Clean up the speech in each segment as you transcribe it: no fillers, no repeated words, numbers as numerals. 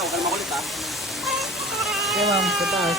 huwag ka na makulit ha. Okay ma'am, sa taas.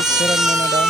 Picturean mo na daw.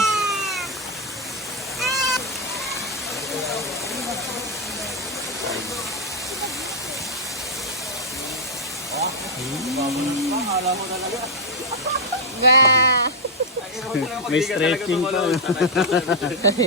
Alam mo talaga. May stretching pa.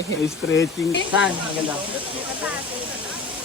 May stretching. Saan? Maganda.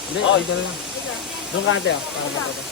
Hindi, dito lang. Doon ka ate ah. Para matata.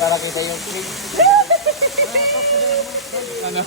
Para kita yung screen. Ano?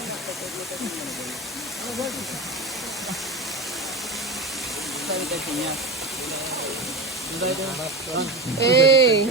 Hey!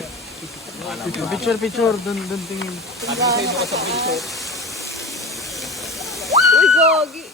Picture, doon tingin. Uy, gogi!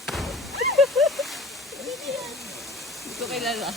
Hindi ko kilala.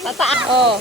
Tataas. Oh.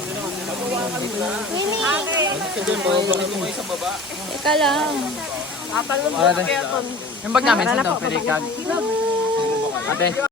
Teka lang. Yung bag namin, saan daw? Perikag. Ate.